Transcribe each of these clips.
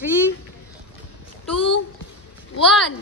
3, 2, 1.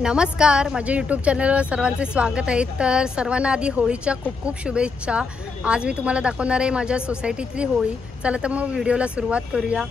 नमस्कार, माझ्या यूट्यूब चॅनलवर सर्वांचे स्वागत आहे। तर सर्वांना आधी होळीच्या खूप खूप शुभेच्छा। आज मी तुम्हाला दाखवणार आहे माझ्या सोसायटीतली होळी। चला तर मग व्हिडिओला सुरुवात करूया।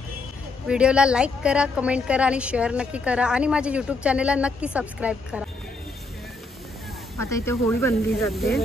व्हिडिओला लाईक करा, कमेंट करा आणि शेअर नक्की करा आणि माझ्या यूट्यूब चॅनलला नक्की सबस्क्राईब करा। आता इथे होळी बनली जाते।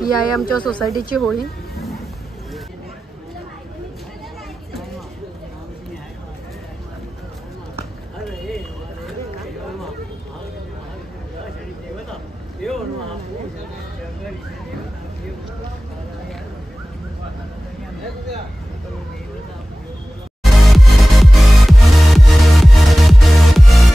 ही आहे आमच्या सोसायटीची होळी।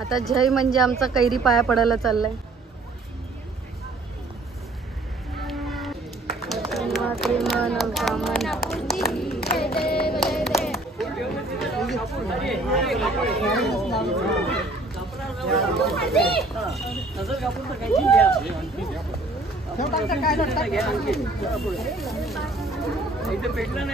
आता जय म्हणजे आमचा कैरी पाया पडायला चाललाय।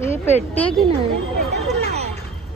ये पेटते की नाही?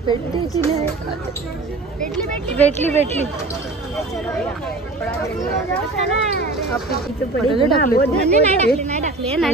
पेटते की नाही? भेटली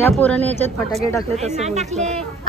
या पोराने याच्यात फटाके टाकले तसं बोलतो।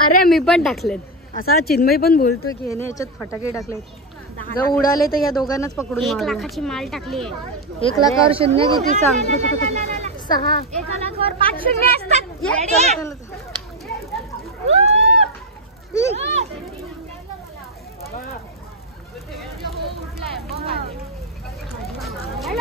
अरे मी पण टाकलेत असा चिन्मय पण बोलतोय की याने याच्यात फटाके टाकले। जर उडाले तर या दोघांनाच पकडून 1 लाखाची माल टाकली आहे। 1 लाखावर शून्य किती सांग? 6। 1 लाखावर 5 शून्य असतात।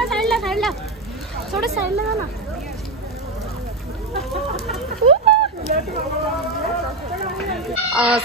साईडला थोडं साईडला जा ना।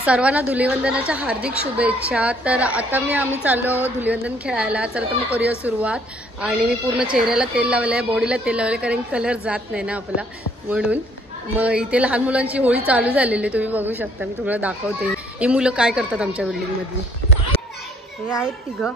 सर्वांना धुलीवंदनाच्या हार्दिक शुभेच्छा। तर आता आम्ही चाललो धुलीवंदन खेळायला। चला तर मग करूया सुरुवात। आणि मी पूर्ण चेहऱ्याला तेल लावलं आहे, बॉडीला तेल लावलं कारण कलर जात नाही ना आपला, म्हणून। मग इथे लहान मुलांची होळी चालू झालेली तुम्ही बघू शकता। मी तुम्हाला दाखवते ही मुलं काय करतात आमच्या बिल्डिंगमधली। हे आहेत 3,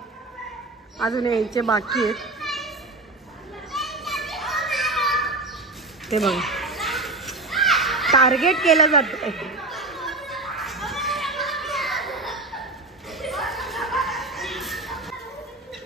अजून यायचे बाकी आहेत। ते बघा टार्गेट केलं जातं।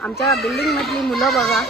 आमच्या बिल्डिंग मधली मुलं बघा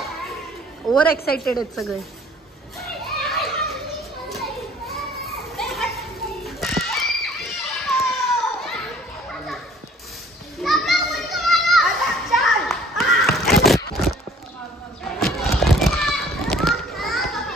ओव्हर एक्साइटेड आहेत सगळे।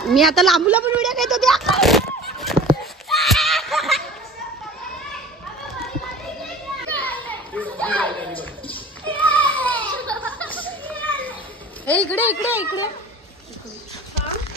मी आता लांबूला पण व्हिडिओ घेत होते। इकडे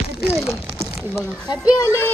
हॅपी होली बघा, हॅपी होली।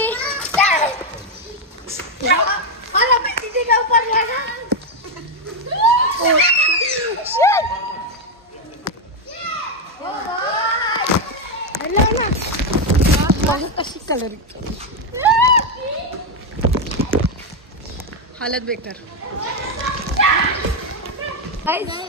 कशी कलर हालत बेकार।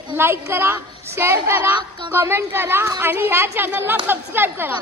लाईक करा, शेअर करा, कमेंट करा आणि या चॅनलला सबस्क्राईब करा।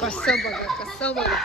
कसं बघा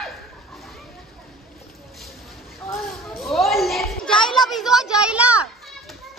जयला भिजवा, जयला।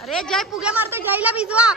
अरे जय फुगे मारतो, जयला भिजवा।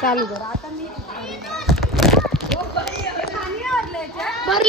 चालू करा आता। मी भरले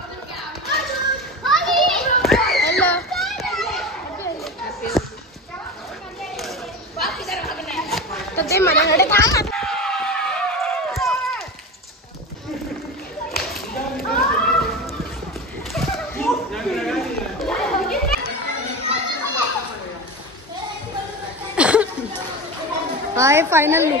फायनल लुक.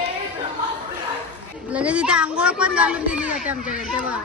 लगेच इथे आंघोळ पण घालून दिली जाते आमच्याकडे. ते बघा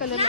कलर.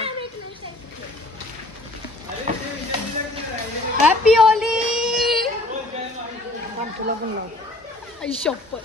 Happy Holy. तुला पण लाव. आई शपथ.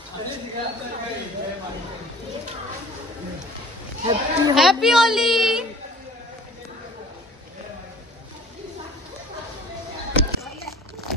Happy Holy.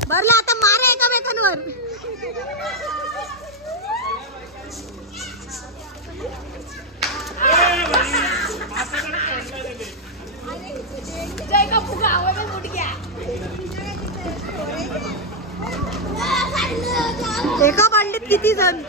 भरला आता मारा एकामेकांवर. एका बांडीत किती जण.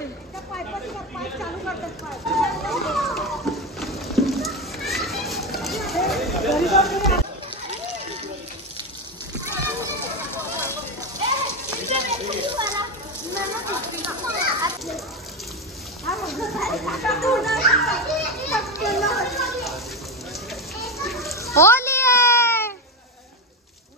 होली आहे.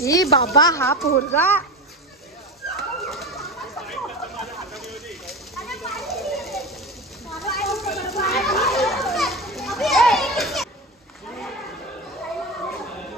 ई बाबा हा पोरगा.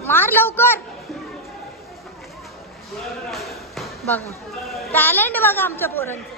मार लवकर. बघा टॅलेंट बघा आमच्या पोरांचं.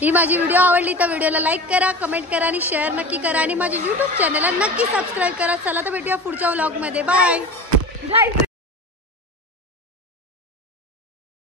ही माझी व्हिडिओ आवडली तर व्हिडिओला लाईक करा, कमेंट करा आणि शेअर नक्की करा आणि माझ्या YouTube चॅनलला नक्की सबस्क्राईब करा. चला तर भेटूया पुढच्या व्लॉगमध्ये. बाय.